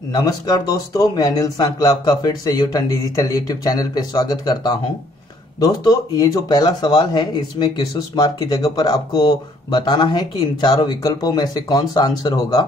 नमस्कार दोस्तों, मैं अनिल सांकला आपका फिर से यूटर्न डिजिटल यूट्यूब चैनल पे स्वागत करता हूं। दोस्तों, ये जो पहला सवाल है इसमें क्वेश्चन मार्क की जगह पर आपको बताना है कि इन चारों विकल्पों में से कौन सा आंसर होगा।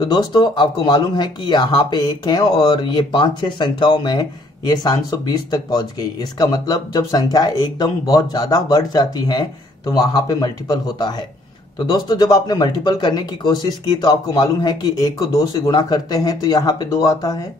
तो दोस्तों, आपको मालूम है कि यहाँ पे एक है और ये 5-6 संख्याओं में ये 720 तक पहुंच गई। इसका मतलब जब संख्या एकदम बहुत ज्यादा बढ़ जाती है तो वहां पे मल्टीपल होता है। तो दोस्तों, जब आपने मल्टीपल करने की कोशिश की तो आपको मालूम है कि 1 को 2 से गुणा करते हैं तो यहाँ पे 2 आता है,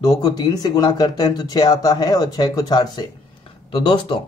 2 को 3 से गुणा करते हैं तो 6 आता है और 6 को 4 से। तो दोस्तों,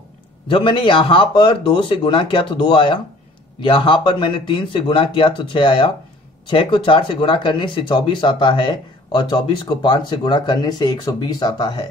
जब मैंने यहाँ पर 2 से गुणा किया तो 2 आया, यहाँ पर मैंने 3 से गुणा किया तो 6 आया, 6 को 4 से गुणा करने से 24 आता है और 24 को 5 से गुणा करने से 120 आता है।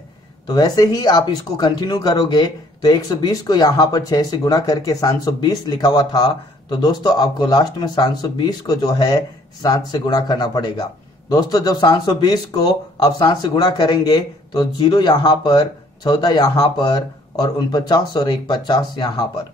तो वैसे ही आप इसको कंटिन्यू करोगे तो 120 को यहाँ पर 6 से गुणा करके 720 लिखा हुआ था। तो दोस्तों, आपको लास्ट में 720 को जो है 7 से गुणा करना पड़ेगा। दोस्तों, जब 720 को आप 7 से गुणा करेंगे तो 0 यहाँ पर, 14 यहाँ पर और 49 और 1 50 यहाँ पर।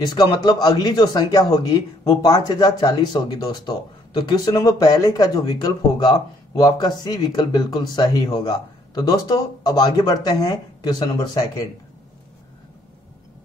इसका मतलब अगली जो संख्या होगी वो 5040 होगी दोस्तों। तो क्वेश्चन नंबर पहले का जो विकल्प होगा वो आपका सी विकल्प बिल्कुल सही होगा। तो दोस्तों, अब आगे बढ़ते हैं क्वेश्चन नंबर सेकेंड।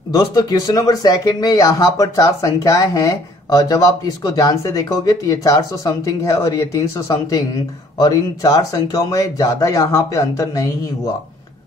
दोस्तों, क्वेश्चन नंबर सेकंड में यहाँ पर 4 संख्याएं हैं और जब आप इसको ध्यान से देखोगे तो ये 400 समथिंग है और ये 300 समथिंग, और इन 4 संख्याओं में ज्यादा यहाँ पे अंतर नहीं ही हुआ।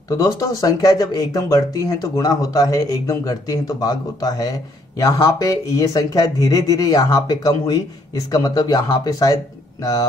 तो दोस्तों, संख्या जब एकदम बढ़ती हैं तो गुणा होता है, एकदम घटती हैं तो भाग होता है। यहाँ पे ये संख्या धीरे धीरे यहाँ पे कम हुई, इसका मतलब यहाँ पे शायद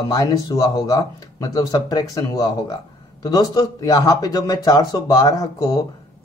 माइनस हुआ होगा, मतलब सब्ट्रैक्शन हुआ होगा। तो दोस्तों, यहाँ पे जब मैं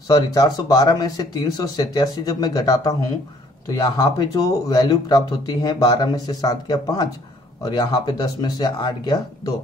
412 में से 387 जब मैं घटाता हूं तो यहाँ पे जो वैल्यू प्राप्त होती है 12 में से 7 गया 5 और यहाँ पे 10 में से 8 गया 2।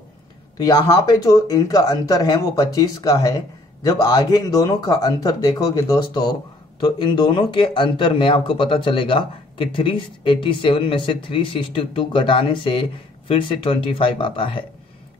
तो यहाँ पे जो इनका अंतर है वो 25 का है। जब आगे इन दोनों का अंतर देखोगे दोस्तों तो इन दोनों के अंतर में आपको पता चलेगा कि 387 में से 362 घटाने से फिर से 25 आता है।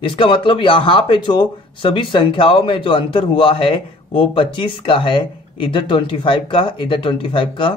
इसका मतलब यहाँ पे जो सभी संख्याओं में जो अंतर हुआ है वो 25 का है, इधर 25 का, इधर 25 का।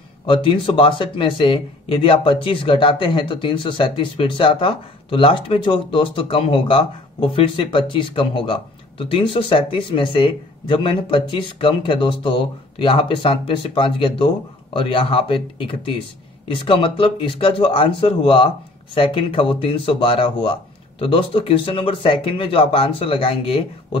और 362 में से यदि आप 25 घटाते हैं तो 337 फिर से आता। तो लास्ट में जो दोस्तों कम होगा वो फिर से 25 कम होगा। तो 337 में से जब मैंने 25 कम किया दोस्तों तो यहाँ पे 7 में से 5 गया 2 और यहाँ पे 31। इसका मतलब इसका जो आंसर हुआ सेकंड का वो 312 हुआ। तो दोस्तों, क्वेश्चन नंबर सेकंड में जो आप आंसर लगाएंगे वो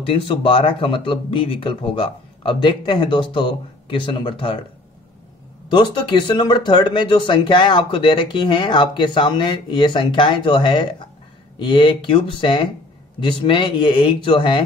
312 का मतलब बी विकल्प होगा। अब देखते हैं दोस्तों क्वेश्चन नंबर थर्ड। दोस्तों, क्वेश्चन नंबर थर्ड में जो संख्याएं आपको दे रखी हैं आपके सामने, ये संख्याएं जो है ये क्यूब्स हैं, जिसमें ये 1 जो है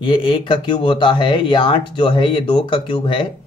ये 1 का क्यूब होता है, ये 8 जो है ये 2 का क्यूब है,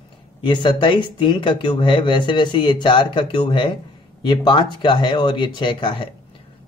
ये 27 3 का क्यूब है, वैसे वैसे ये 4 का क्यूब है, ये 5 का है और ये 6 का है।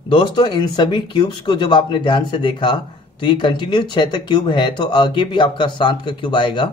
दोस्तों, इन सभी क्यूब्स को जब आपने ध्यान से देखा तो ये कंटिन्यू 6 तक क्यूब है, तो आगे भी आपका 7 का क्यूब आएगा।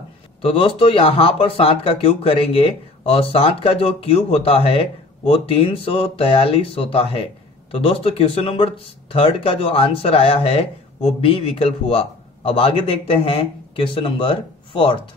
तो दोस्तों, यहाँ पर 7 का क्यूब करेंगे और 7 का जो क्यूब होता है वो 343 होता है। तो दोस्तों, क्वेश्चन नंबर थर्ड का जो आंसर आया है वो बी विकल्प हुआ। अब आगे देखते हैं क्वेश्चन नंबर फोर्थ।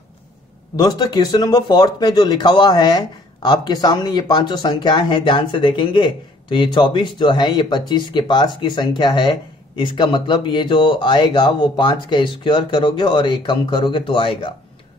दोस्तों, क्वेश्चन नंबर फोर्थ में जो लिखा हुआ है आपके सामने ये 5 संख्याएं हैं, ध्यान से देखेंगे तो ये 24 जो है ये 25 के पास की संख्या है। इसका मतलब ये जो आएगा वो 5 का स्क्वायर करोगे और 1 कम करोगे तो आएगा।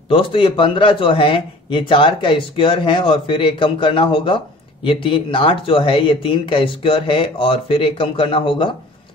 दोस्तों, ये 15 जो है ये 4 का स्क्वायर है और फिर 1 कम करना होगा। ये 8 जो है ये 3 का स्क्वायर है और फिर 1 कम करना होगा।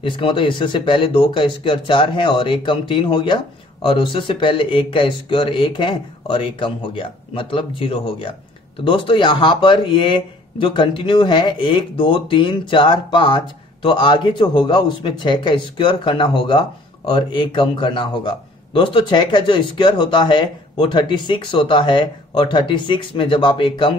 इसका मतलब इससे पहले 2 का स्क्वायर 4 है और 1 कम 3 हो गया, और उससे पहले 1 का स्क्वायर 1 है और 1 कम हो गया, मतलब 0 हो गया। तो दोस्तों, यहाँ पर ये जो कंटिन्यू है 1 2 3 4 5, तो आगे जो होगा उसमें 6 का स्क्वायर करना होगा और 1 कम करना होगा। दोस्तों, 6 का जो स्क्वायर होता है वो 36 होता है और 36 में जब आप 1 कम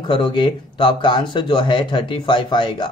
करोगे तो आपका आंसर जो है 35 आएगा।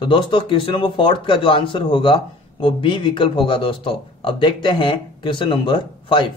तो दोस्तों, क्वेश्चन नंबर फोर्थ का जो आंसर होगा वो बी विकल्प होगा। दोस्तों, अब देखते हैं क्वेश्चन नंबर 5।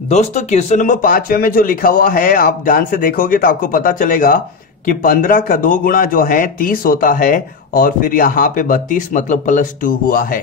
दोस्तों, क्वेश्चन नंबर 5 में जो लिखा हुआ है आप ध्यान से देखोगे तो आपको पता चलेगा कि 15 का 2 गुणा जो है 30 होता है और फिर यहाँ पे 32 मतलब +2 हुआ है।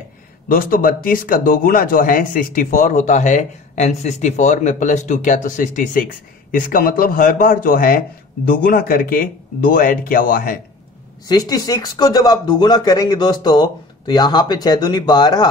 दोस्तों, 32 का 2 गुणा जो है 64 होता है एंड 64 में +2 क्या तो 66। इसका मतलब हर बार जो है दोगुना करके 2 ऐड किया हुआ है। 66 को जब आप दोगुना करेंगे दोस्तों तो यहाँ पे 6 दूनी 12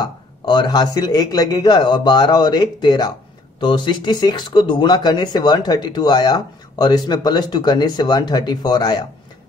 और हासिल 1 लगेगा और 12 और 1 13। तो 66 को दुगुना करने से 132 आया और इसमें +2 करने से 134 आया।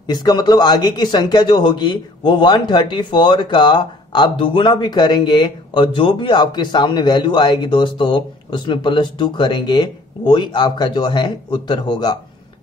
इसका मतलब आगे की संख्या जो होगी वो 134 का आप दुगुना भी करेंगे और जो भी आपके सामने वैल्यू आएगी दोस्तों उसमें +2 करेंगे, वही आपका जो है उत्तर होगा।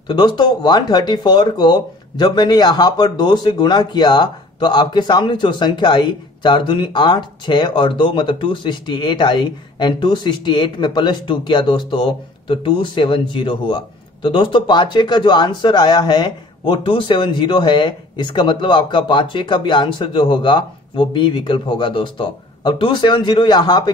तो दोस्तों 134 को जब मैंने यहाँ पर 2 से गुणा किया तो आपके सामने जो संख्या आई 4 दूनी 8, 6 और 2 मतलब 268 आई एंड 268 में +2 किया दोस्तों तो 270 हुआ। तो दोस्तों पांचवे का जो आंसर आया है वो 270 है। इसका मतलब आपका पांचवे का भी आंसर जो होगा वो बी विकल्प होगा दोस्तों। अब 270 यहाँ पे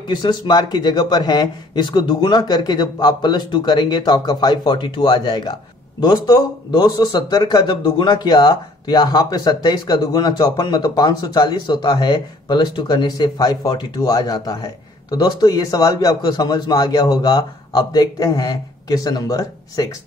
क्वेश्चन मार्क की जगह पर है, इसको दुगुना करके जब आप +2 करेंगे तो आपका 542 आ जाएगा। दोस्तों 270 का जब दुगुना किया तो यहाँ पे 27 का दुगुना 54 मतलब 540 होता है, +2 करने से 542 आ जाता है। तो दोस्तों ये सवाल भी आपको समझ में आ गया होगा। आप देखते हैं क्वेश्चन नंबर 6।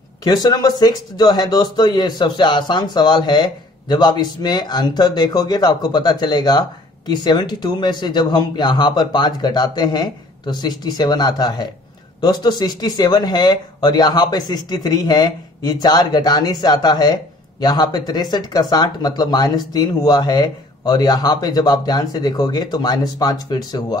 क्वेश्चन नंबर 6 जो है दोस्तों ये सबसे आसान सवाल है। जब आप इसमें आंसर देखोगे तो आपको पता चलेगा कि 72 में से जब हम यहाँ पर 5 घटाते हैं तो 67 आता है। दोस्तों 67 है और यहाँ पे 63 है, ये 4 घटाने से आता है। यहाँ पे 63 का 60 मतलब -3 हुआ है और यहाँ पे जब आप ध्यान से देखोगे तो -5 फिर से हुआ।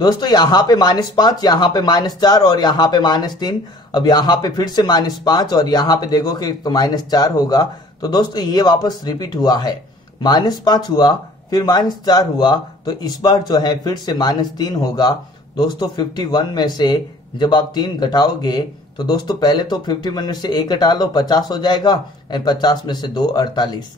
दोस्तों यहाँ पे -5, यहाँ पे -4 और यहाँ पे -3। अब यहाँ पे फिर से -5 और यहाँ पे देखोगे तो -4 होगा। तो दोस्तों ये वापस रिपीट हुआ है, -5 हुआ फिर -4 हुआ, तो इस बार जो है फिर से -3 होगा। दोस्तों 51 में से जब आप 3 घटाओगे तो दोस्तों पहले तो 51 में से 1 घटा लो 50 हो जाएगा और 50 में से 2 48।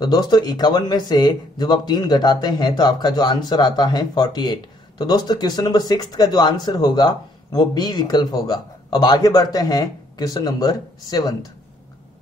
तो दोस्तों 51 में से जब आप 3 घटाते हैं तो आपका जो आंसर आता है 48। तो दोस्तों क्वेश्चन नंबर 6 का जो आंसर होगा वो बी विकल्प होगा। अब आगे बढ़ते हैं क्वेश्चन नंबर 7।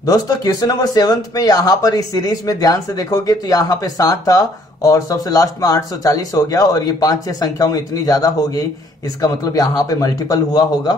दोस्तों क्वेश्चन नंबर 7 में यहाँ पर इस सीरीज में ध्यान से देखोगे तो यहाँ पे 7 था और सबसे लास्ट में 840 हो गया और ये 5-6 संख्याओं में इतनी ज्यादा हो गई, इसका मतलब यहाँ पे मल्टीपल हुआ होगा।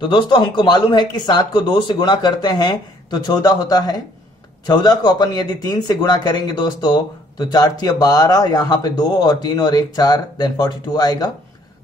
तो दोस्तों हमको मालूम है कि 7 को 2 से गुणा करते हैं तो 14 होता है। 14 को अपन यदि 3 से गुणा करेंगे दोस्तों तो 4 × 12, यहाँ पे 2 और 3 और 1 4 देन 42 आएगा।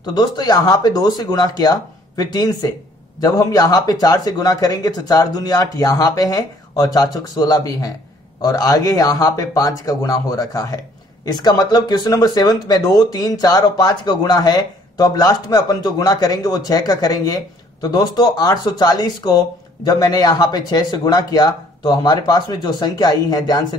तो दोस्तों यहाँ पे 2 से गुणा किया फिर 3 से, जब हम यहाँ पे 4 से गुणा करेंगे तो 4 दूनी 8 यहाँ पे है और 4 चौक 16 भी है और आगे यहाँ पे 5 का गुणा हो रखा है। इसका मतलब क्वेश्चन नंबर 7 में 2, 3, 4 और 5 का गुणा है। तो अब लास्ट में अपन जो गुणा करेंगे वो 6 का करेंगे। तो दोस्तों 840 को जब मैंने यहाँ पे 6 से गुणा किया तो हमारे पास में जो संख्या आई है ध्यान से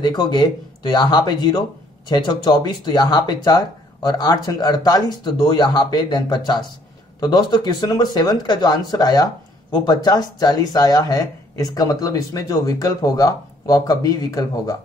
देखोगे तो यहाँ पे 0, 6 चौक 24 तो यहाँ पे 4 और 8 छंग 48 तो 2 यहाँ पे देन 50। तो दोस्तों क्वेश्चन नंबर 7 का जो आंसर आया वो 50 40 आया है। इसका मतलब इसमें जो विकल्प होगा वो आपका बी विकल्प होगा।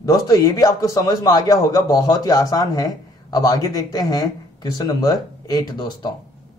दोस्तों ये भी आपको समझ में आ गया होगा, बहुत ही आसान है। अब आगे देखते हैं क्वेश्चन नंबर 8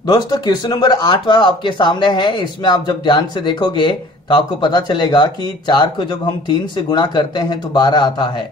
दोस्तों क्वेश्चन नंबर 8 आपके सामने है। इसमें आप जब ध्यान से देखोगे तो आपको पता चलेगा कि 4 को जब हम 3 से गुणा करते हैं तो 12 आता है।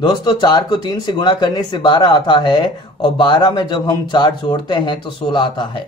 दोस्तों 4 को 3 से गुणा करने से 12 आता है और 12 में जब हम 4 जोड़ते हैं तो 16 आता है।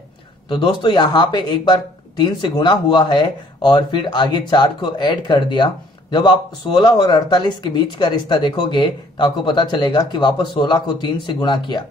तो दोस्तों यहाँ पे एक बार 3 से गुणा हुआ है और फिर आगे 4 को ऐड कर दिया। जब आप 16 और 48 के बीच का रिश्ता देखोगे तो आपको पता चलेगा कि वापस 16 को 3 से गुणा किया।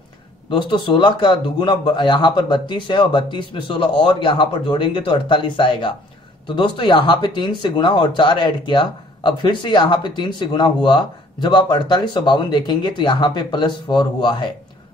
दोस्तों 16 का दुगुना यहाँ पर 32 है और 32 में 16 और यहाँ पर जोड़ेंगे तो 48 आएगा। तो दोस्तों यहाँ पे 3 से गुणा और 4 ऐड किया, अब फिर से यहाँ पे 3 से गुणा हुआ। जब आप 48 और 52 देखेंगे तो यहाँ पे +4 हुआ है।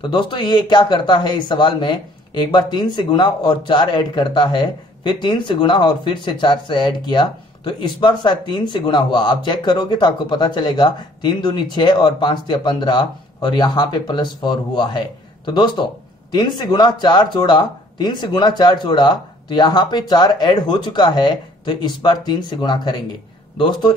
तो दोस्तों ये क्या करता है इस सवाल में, एक बार 3 से गुणा और 4 ऐड करता है, फिर 3 से गुणा और फिर से 4 से ऐड किया। तो इस बार शायद 3 से गुणा हुआ, आप चेक करोगे तो आपको पता चलेगा 3 दूनी 6 और 5 × 15 और यहाँ पे +4 हुआ है। तो दोस्तों 3 से गुणा 4 जोड़ा, 3 से गुणा 4 जोड़ा तो यहाँ पे 4 ऐड हो चुका है। तो इस बार 3 से गुणा करेंगे। दोस्तों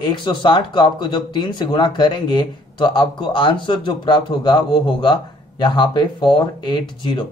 160 को आपको जब 3 से गुणा करेंगे तो आपको आंसर जो प्राप्त होगा वो होगा यहाँ पे 480,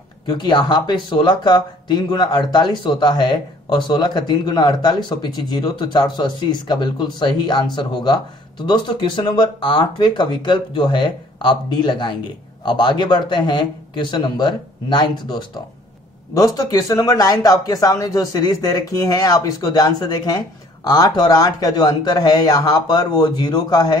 क्योंकि यहाँ पे 16 का 3 गुना 48 होता है और 16 का 3 गुना 48 और पीछे 0 तो 480 इसका बिल्कुल सही आंसर होगा। तो दोस्तों क्वेश्चन नंबर 8वें का विकल्प जो है आप डी लगाएंगे। अब आगे बढ़ते हैं क्वेश्चन नंबर 9 दोस्तों क्वेश्चन नंबर 9 आपके सामने जो सीरीज दे रखी है आप इसको ध्यान से देखें। 8 और 8 का जो अंतर है यहाँ पर वो 0 का है।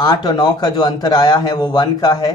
8 और 9 का जो अंतर आया है वो 1 का है।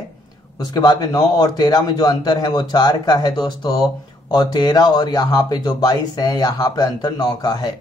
उसके बाद में 9 और 13 में जो अंतर है वो 4 का है दोस्तों, और 13 और यहाँ पे जो 22 है यहाँ पे अंतर 9 का है।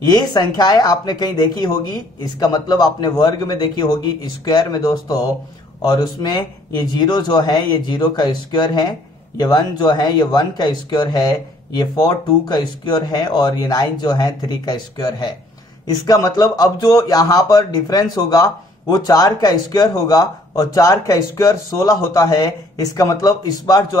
ये संख्याएं आपने कहीं देखी होगी, इसका मतलब आपने वर्ग में देखी होगी, स्क्वायर में दोस्तों, और उसमें ये 0 जो है ये 0 का स्क्वायर है, ये 1 जो है ये 1 का स्क्वायर है, ये 4 2 का स्क्वायर है, और ये 9 जो है 3 का स्क्वायर है। इसका मतलब अब जो यहाँ पर डिफरेंस होगा वो 4 का स्क्वायर होगा, और 4 का स्क्वायर 16 होता है। इसका मतलब इस बार जो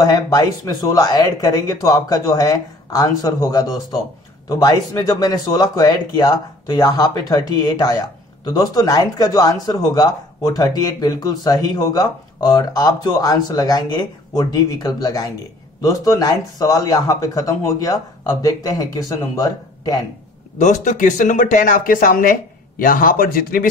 है 22 में 16 ऐड करेंगे तो आपका जो है आंसर होगा दोस्तों। तो 22 में जब मैंने 16 को ऐड किया तो यहाँ पे 38 आया। तो दोस्तों 9th का जो आंसर होगा वो 38 बिल्कुल सही होगा, और आप जो आंसर लगाएंगे वो डी विकल्प लगाएंगे। दोस्तों 9th सवाल यहाँ पे खत्म हो गया। अब देखते हैं क्वेश्चन नंबर 10। दोस्तों क्वेश्चन नंबर 10 आपके सामने, यहाँ पर जितनी भी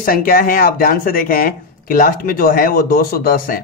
संख्या हैं आप ध्यान से देखें कि लास्ट में जो है वो 210 है।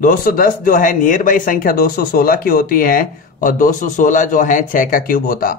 210 जो है नियर बाई संख्या 216 की होती है, और 216 जो है 6 का क्यूब होता।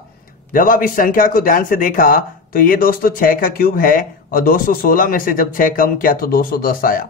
जब आप इस संख्या को ध्यान से देखा तो ये दोस्तों 6 का क्यूब है, और 216 में से जब 6 कम किया तो 210 आया।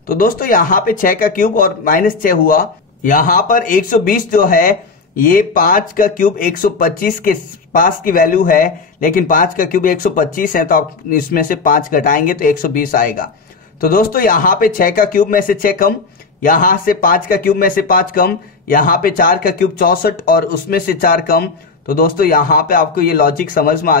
तो दोस्तों यहाँ पे 6 का क्यूब और -6 हुआ। यहाँ पर 120 जो है ये 5 का क्यूब 125 के पास की वैल्यू है, लेकिन 5 का क्यूब 125 है, तो आप इसमें से 5 घटाएंगे तो 120 आएगा। तो दोस्तों यहाँ पे 6 का क्यूब में से 6 कम, यहाँ से 5 का क्यूब में से 5 कम, यहाँ पे 4 का क्यूब 64 और उसमें से 4 कम। तो दोस्तों यहाँ पे आपको ये लॉजिक समझ में आ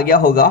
गया होगा।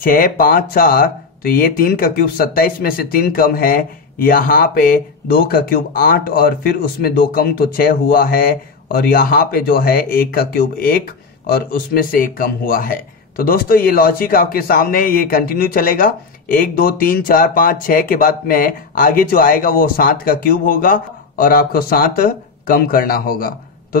6 5 4, तो ये 3 का क्यूब 27 में से 3 कम है, यहाँ पे 2 का क्यूब 8 और फिर उसमें 2 कम तो 6 हुआ है, और यहाँ पे जो है 1 का क्यूब 1 और उसमें से 1 कम हुआ है। तो दोस्तों ये लॉजिक आपके सामने ये कंटिन्यू चलेगा। 1 2 3 4 5 6 के बाद में आगे जो आएगा वो 7 का क्यूब होगा, और आपको 7 कम करना होगा। तो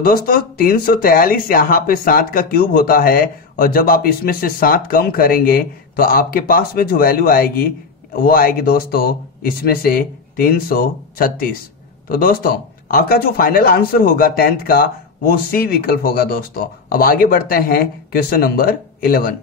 दोस्तों 343 यहाँ पे 7 का क्यूब होता है, और जब आप इसमें से 7 कम करेंगे तो आपके पास में जो वैल्यू आएगी वो आएगी दोस्तों इसमें से 336। तो दोस्तों आपका जो फाइनल आंसर होगा 10th का वो सी विकल्प होगा दोस्तों। अब आगे बढ़ते हैं क्वेश्चन नंबर 11।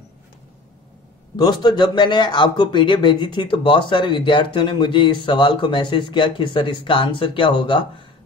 दोस्तों जब मैंने आपको पीडीएफ भेजी थी तो बहुत सारे विद्यार्थियों ने मुझे इस सवाल को मैसेज किया कि सर इसका आंसर क्या होगा।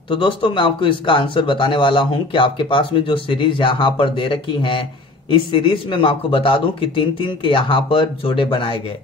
तो दोस्तों मैं आपको इसका आंसर बताने वाला हूं कि आपके पास में जो सीरीज यहाँ पर दे रखी है, इस सीरीज में मैं आपको बता दूं कि 3-3 के यहाँ पर जोड़े बनाए गए।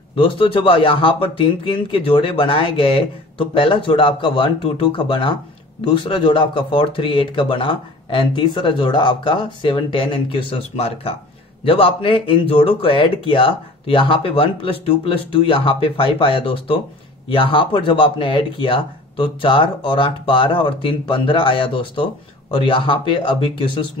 दोस्तों जब यहाँ पर 3-3 के जोड़े बनाए गए तो पहला जोड़ा आपका 1 2 2 का बना, दूसरा जोड़ा आपका 4 3 8 का बना, एंड तीसरा जोड़ा आपका 7 10 एंड क्वेश्चन मार्क का। जब आपने इन जोड़ों को ऐड किया तो यहाँ पे 1 + 2 यहाँ पे 5 आया दोस्तों। यहाँ पर जब आपने ऐड किया तो 4 और 8 12 और 3 15 आया दोस्तों, और यहाँ पे अभी क्वेश्चन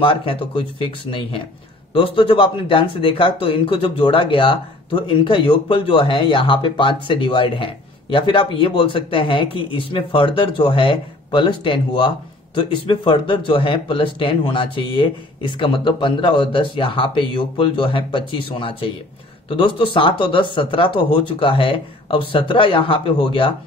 मार्क है तो कुछ फिक्स नहीं है दोस्तों। जब आपने ध्यान से देखा तो इनको जब जोड़ा गया तो इनका योगफल जो है यहाँ पे 5 से डिवाइड है, या फिर आप ये बोल सकते हैं कि इसमें फर्दर जो है +10 हुआ, तो इसमें फर्दर जो है +10 होना चाहिए। इसका मतलब 15 और 10 यहाँ पे योगफल जो है 25 होना चाहिए। तो दोस्तों 7 और 10 17 तो हो चुका है, अब 17 यहाँ पे हो गया,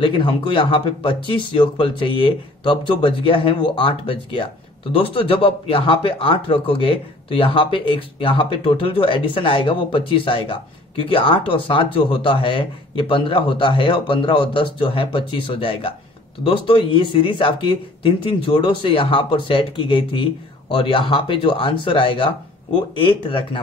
लेकिन हमको यहाँ पे 25 योगफल चाहिए, तो अब जो बच गया है वो 8 बच गया। तो दोस्तों जब आप यहाँ पे 8 रखोगे तो यहाँ पे टोटल जो एडिशन आएगा वो 25 आएगा, क्योंकि 8 और 7 जो होता है ये 15 होता है, और 15 और 10 जो है 25 हो जाएगा। तो दोस्तों ये सीरीज आपकी 3-3 जोड़ों से यहाँ पर सेट की गई थी, और यहाँ पे जो आंसर आएगा वो 8 रखना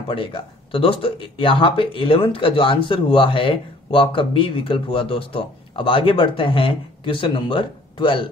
पड़ेगा। तो दोस्तों यहाँ पे 11th का जो आंसर हुआ है वो आपका बी विकल्प हुआ दोस्तों। अब आगे बढ़ते हैं क्वेश्चन नंबर 12।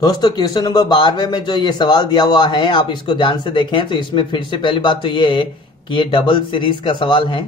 दोस्तों क्वेश्चन नंबर 12 में जो ये सवाल दिया हुआ है आप इसको ध्यान से देखें तो इसमें फिर से पहली बात तो ये है कि ये डबल सीरीज का सवाल है।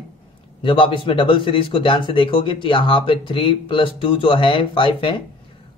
जब आप इसमें डबल सीरीज को ध्यान से देखोगे तो यहाँ पे 3 + 2 जो है 5 है,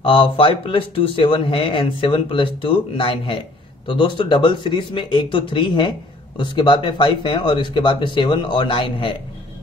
5 + 2 7 है, एंड 7 + 2 9 है। तो दोस्तों डबल सीरीज में एक तो 3 है, उसके बाद में 5 है, और इसके बाद में 7 और 9 है।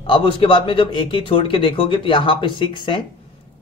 अब उसके बाद में जब एक ही छोड़ के देखोगे तो यहाँ पे 6 है,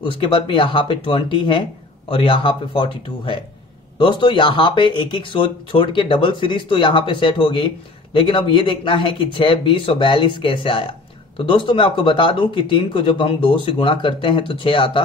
उसके बाद में यहाँ पे 20 है, और यहाँ पे 42 है। दोस्तों यहाँ पे एक एक छोड़ के डबल सीरीज तो यहाँ पे सेट हो गई, लेकिन अब ये देखना है कि 6 20 और 42 कैसे आया। तो दोस्तों मैं आपको बता दूं कि 3 को जब हम 2 से गुणा करते हैं तो 6 आता,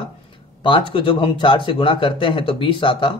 5 को जब हम 4 से गुणा करते हैं तो 20 आता,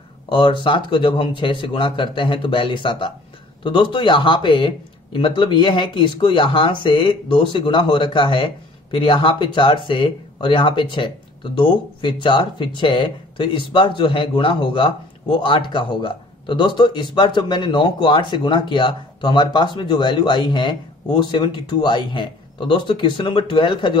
और 7 को जब हम 6 से गुणा करते हैं तो 42 आता। तो दोस्तों यहाँ पे मतलब ये है कि इसको यहाँ से 2 से गुणा हो रखा है, फिर यहाँ पे 4 से, और यहाँ पे 6, तो 2 फिर 4 फिर 6, तो इस बार जो है गुणा होगा वो 8 का होगा। तो दोस्तों इस बार जब मैंने 9 को 8 से गुणा किया तो हमारे पास में जो वैल्यू आई है वो 72 आई है। तो दोस्तों क्वेश्चन नंबर 12 का जो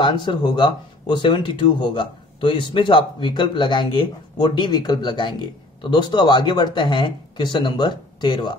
आंसर होगा वो 72 होगा। तो इसमें जो आप विकल्प लगाएंगे वो डी विकल्प लगाएंगे। तो दोस्तों अब आगे बढ़ते हैं क्वेश्चन नंबर 13।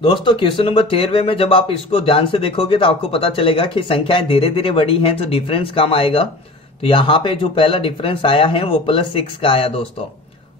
दोस्तों क्वेश्चन नंबर 13 में जब आप इसको ध्यान से देखोगे तो आपको पता चलेगा कि संख्याएं धीरे धीरे बढ़ी हैं तो डिफरेंस कम आएगा। तो यहाँ पे जो पहला डिफरेंस आया है वो +6 का आया। दोस्तों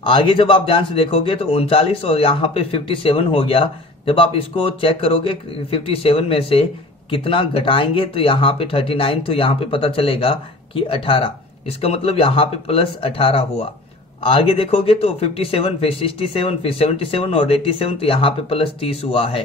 आगे जब आप ध्यान से देखोगे तो 39 और यहाँ पे 57 हो गया। जब आप इसको चेक करोगे 57 में से कितना घटाएंगे तो यहाँ पे 39, तो यहाँ पे पता चलेगा कि 18, इसका मतलब यहाँ पे +18 हुआ। आगे देखोगे तो 57 फिर 67 फिर 77 और 87, तो यहाँ पे +30 हुआ है।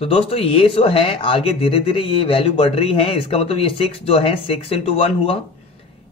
तो दोस्तों ये जो है आगे धीरे धीरे ये वैल्यू बढ़ रही है। इसका मतलब ये 6 जो है 6 × 1 हुआ,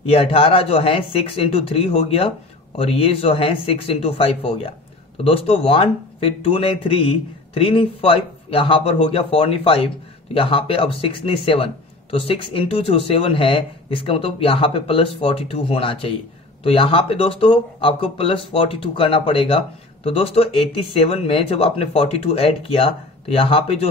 ये 18 जो है 6 × 3 हो गया और ये जो है 6 × 5 हो गया। तो दोस्तों 1 फिर 2 नहीं 3 नहीं 5, यहाँ पर हो गया 4 नहीं 5, तो यहाँ पे अब 6 नहीं 7, तो 6 × जो 7 है इसका मतलब यहाँ पे +42 होना चाहिए। तो यहाँ पे दोस्तों आपको +42 करना पड़ेगा। तो दोस्तों 87 में जब आपने 42 ऐड किया तो यहाँ पे जो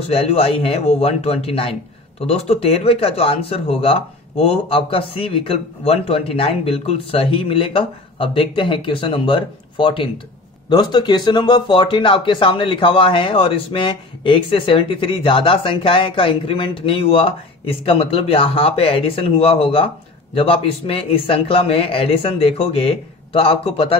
वैल्यू आई है वो 129। तो दोस्तों 13वें का जो आंसर होगा वो आपका सी विकल्प 129 बिल्कुल सही मिलेगा। अब देखते हैं क्वेश्चन नंबर 14। दोस्तों क्वेश्चन नंबर 14 आपके सामने लिखा हुआ है और इसमें 1 से 73 ज्यादा संख्याएं का इंक्रीमेंट नहीं हुआ। इसका मतलब यहाँ पे एडिशन हुआ होगा। जब आप इसमें इस श्रृंखला में एडिशन देखोगे तो आपको पता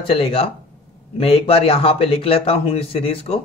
चलेगा। मैं एक बार यहाँ पे लिख लेता हूं इस सीरीज को।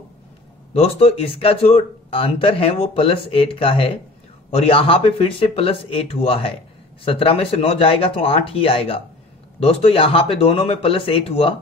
दोस्तों इसका जो अंतर है वो +8 का है और यहाँ पे फिर से +8 हुआ है। 17 में से 9 जाएगा तो 8 ही आएगा। दोस्तों यहाँ पे दोनों में +8 हुआ।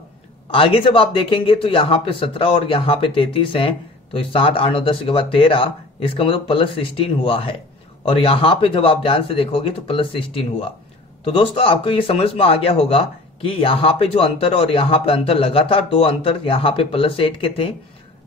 आगे जब आप देखेंगे तो यहाँ पे 17 और यहाँ पे 33 हैं, तो 7 8 9 10 के बाद 13, इसका मतलब +16 हुआ है। और यहाँ पे जब आप ध्यान से देखोगे तो +16 हुआ। तो दोस्तों आपको ये समझ में आ गया होगा कि यहाँ पे जो अंतर और यहाँ पे अंतर, लगातार दो अंतर यहाँ पे +8 के थे,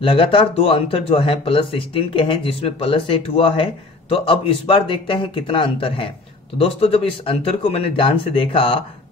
लगातार दो अंतर जो है +16 के हैं जिसमें +8 हुआ है। तो अब इस बार देखते हैं कितना अंतर है। तो दोस्तों जब इस अंतर को मैंने ध्यान से देखा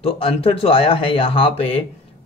तो अंतर जो आया है यहाँ पे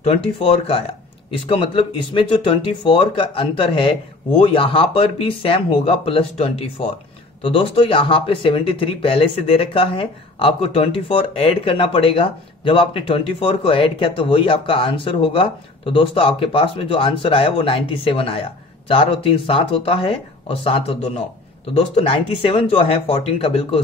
24 का आया। इसका मतलब इसमें जो 24 का अंतर है वो यहाँ पर भी सेम होगा +24। तो दोस्तों यहाँ पे 73 पहले से दे रखा है, आपको 24 ऐड करना पड़ेगा। जब आपने 24 को ऐड किया तो वही आपका आंसर होगा। तो दोस्तों आपके पास में जो आंसर आया वो 97 आया। 4 और 3 7 होता है और 7 और 2 9। तो दोस्तों 97 जो है 14 का बिल्कुल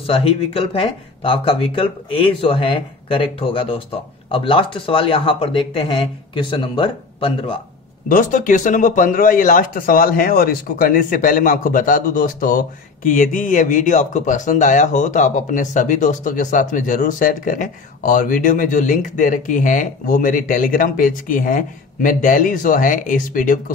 सही विकल्प है। तो आपका विकल्प ए जो है करेक्ट होगा। दोस्तों अब लास्ट सवाल यहाँ पर देखते हैं क्वेश्चन नंबर 15। दोस्तों क्वेश्चन नंबर 15 ये लास्ट सवाल है और इसको करने से पहले मैं आपको बता दूं दोस्तों कि यदि ये वीडियो आपको पसंद आया हो तो आप अपने सभी दोस्तों के साथ में जरूर शेयर करें। और वीडियो में जो लिंक दे रखी है वो मेरी टेलीग्राम पेज की है। मैं डेली जो है इस पीडीएफ को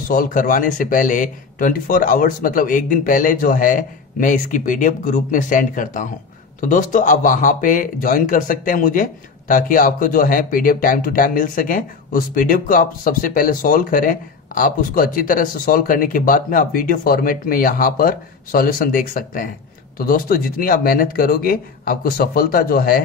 सॉल्व करवाने से पहले 24 आवर्स मतलब एक दिन पहले जो है मैं इसकी पीडीएफ ग्रुप में सेंड करता हूँ। तो दोस्तों आप वहां पे ज्वाइन कर सकते हैं मुझे, ताकि आपको जो है पीडीएफ टाइम टू टाइम मिल सके। उस पीडीएफ को आप सबसे पहले सॉल्व करें। आप उसको अच्छी तरह से सॉल्व करने के बाद में आप वीडियो फॉर्मेट में यहाँ पर सॉल्यूशन देख सकते हैं। तो दोस्तों जितनी आप मेहनत करोगे आपको सफलता जो है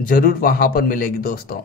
जरूर वहां पर मिलेगी। दोस्तों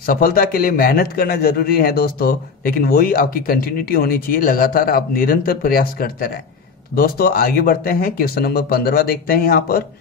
सफलता के लिए मेहनत करना जरूरी है दोस्तों, लेकिन वही आपकी कंटिन्यूटी होनी चाहिए। लगातार आप निरंतर प्रयास करते रहें। तो दोस्तों आगे बढ़ते हैं, क्वेश्चन नंबर 15 देखते हैं यहाँ पर।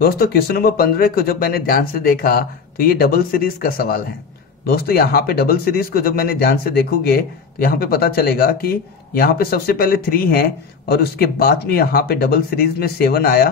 दोस्तों क्वेश्चन नंबर 15 को जब मैंने ध्यान से देखा तो ये डबल सीरीज का सवाल है। दोस्तों यहाँ पे डबल सीरीज को जब मैंने ध्यान से देखोगे तो यहाँ पे पता चलेगा कि यहाँ पे सबसे पहले 3 है और उसके बाद में यहाँ पे डबल सीरीज में 7 आया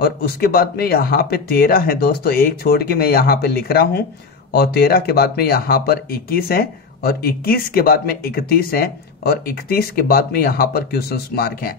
और उसके बाद में यहाँ पे 13 है। दोस्तों एक छोड़ के मैं यहाँ पे लिख रहा हूँ और 13 के बाद में यहाँ पर 21 है और 21 के बाद में 31 है और 31 के बाद में यहाँ पर क्वेश्चन मार्क है।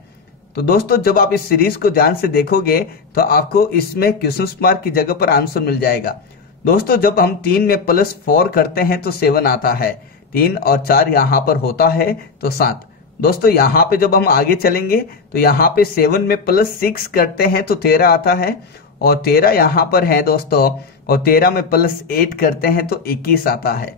तो दोस्तों जब आप इस सीरीज को ध्यान से देखोगे तो आपको इसमें क्वेश्चन मार्क की जगह पर आंसर मिल जाएगा। दोस्तों जब हम 3 में +4 करते हैं तो 7 आता है, 3 और 4 यहाँ पर होता है तो 7। दोस्तों यहाँ पे जब हम आगे चलेंगे तो यहाँ पे 7 में +6 करते हैं तो 13 आता है और 13 यहाँ पर है दोस्तों, और 13 में +8 करते हैं तो 21 आता है,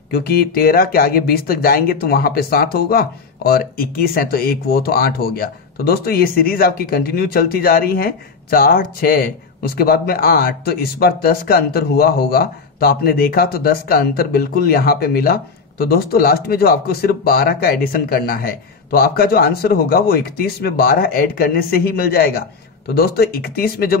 क्योंकि 13 के आगे 20 तक जाएंगे तो वहां पे 7 होगा और 21 है तो 1 वो तो 8 हो गया। तो दोस्तों ये सीरीज आपकी कंटिन्यू चलती जा रही है, 4 6 उसके बाद में 8, तो इस बार 10 का अंतर हुआ होगा। तो आपने देखा तो 10 का अंतर बिल्कुल यहाँ पे मिला तो दोस्तों लास्ट में जो आपको सिर्फ 12 का एडिशन करना है, तो आपका जो आंसर होगा वो 31 में 12 ऐड करने से ही मिल जाएगा। तो दोस्तों 31 में जब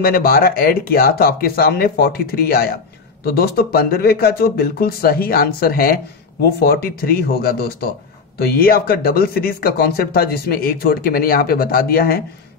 मैंने 12 ऐड किया तो आपके सामने 43 आया। तो दोस्तों 15वें का जो बिल्कुल सही आंसर है वो 43 होगा दोस्तों। तो ये आपका डबल सीरीज का कॉन्सेप्ट था, जिसमें एक छोड़ के मैंने यहाँ पे बता दिया है।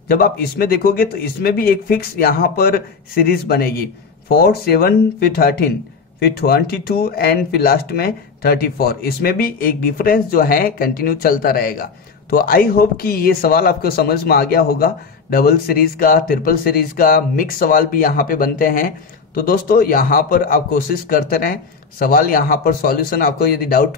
जब आप इसमें देखोगे तो इसमें भी एक फिक्स यहाँ पर सीरीज बनेगी, 4 7 फिर 13 फिर 22 एंड फिर लास्ट में 34। इसमें भी एक डिफरेंस जो है कंटिन्यू चलता रहेगा। तो आई होप कि ये सवाल आपको समझ में आ गया होगा। डबल सीरीज का, ट्रिपल सीरीज का मिक्स सवाल भी यहाँ पे बनते हैं। तो दोस्तों यहाँ पर आप कोशिश करते रहें, सवाल यहाँ पर सॉल्यूशन आपको यदि डाउट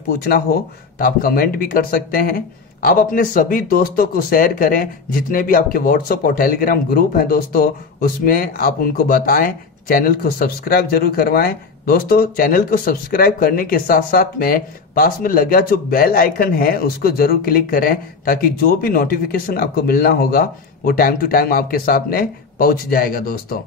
पूछना हो तो आप कमेंट भी कर सकते हैं। आप अपने सभी दोस्तों को शेयर करें, जितने भी आपके व्हाट्सएप और टेलीग्राम ग्रुप हैं दोस्तों, उसमें आप उनको बताएं। चैनल को सब्सक्राइब जरूर करवाएं दोस्तों। चैनल को सब्सक्राइब करने के साथ साथ में पास में लगा जो बेल आइकन है उसको जरूर क्लिक करें, ताकि जो भी नोटिफिकेशन आपको मिलना होगा वो टाइम टू टाइम आपके सामने पहुंच जाएगा दोस्तों।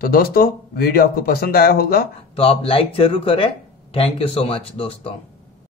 तो दोस्तों वीडियो आपको पसंद आया होगा तो आप लाइक जरूर करें। थैंक यू सो मच दोस्तों।